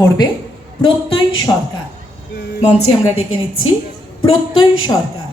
করবে প্রত্যয়ী সরকার। মঞ্চে আমরা ডেকে নিচ্ছি প্রত্যয়ী সরকার।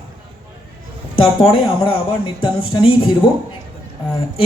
তারপরে আমরা আবার নৃত্যানুষ্ঠানেই ফিরব।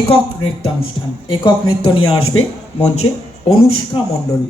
একক নৃত্যানুষ্ঠান, একক নৃত্য নিয়ে আসবে মঞ্চে অনুষ্কা মণ্ডল।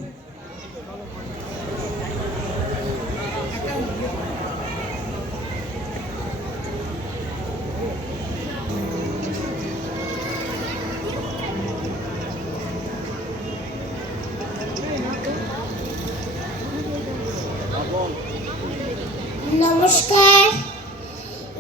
নমস্কার।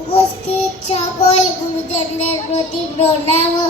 উপস্থিত সকল গুরুজনদের প্রতি প্রণাম ও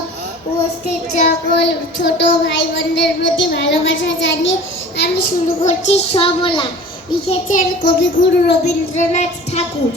উপস্থিত সকল ছোট ভাই বোনদের প্রতি ভালোবাসা জানিয়ে আমি শুরু করছি সমলা। লিখেছেন কবিগুরু রবীন্দ্রনাথ ঠাকুর।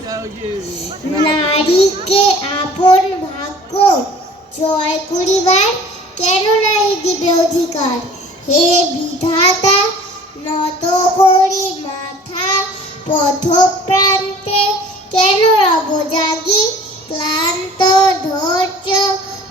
নারীকে আপন ভাগ্য জয় করিবার কেন নাই দিবে অধিকার। হে বিধাতা নত করি মাথা পথপ্রান্তে কেন রব জাগি। ক্লান্ত ধৈর্য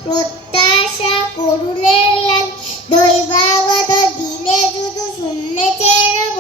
প্রত্যাশা করুণের লাগ দৈবাগত দিনে শুধু শূন্যে চেয়ে রব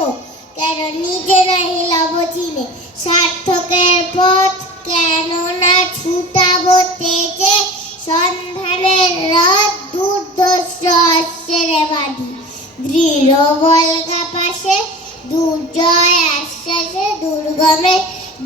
কেন নিজে নাহি লব চিনে। সার্থকের পথ কেন না ছুটাব তেজে সন্ধানের রথ দুর্ধর্ষ অশ্বের বাঁধি। দৃঢ় বলগা পাশে দুর্জয় আশ্বাসে দুর্গমে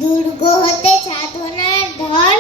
দুর্গ হতে সাধনার ধন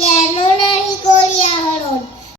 কেন নাহি করিয়া হরণ।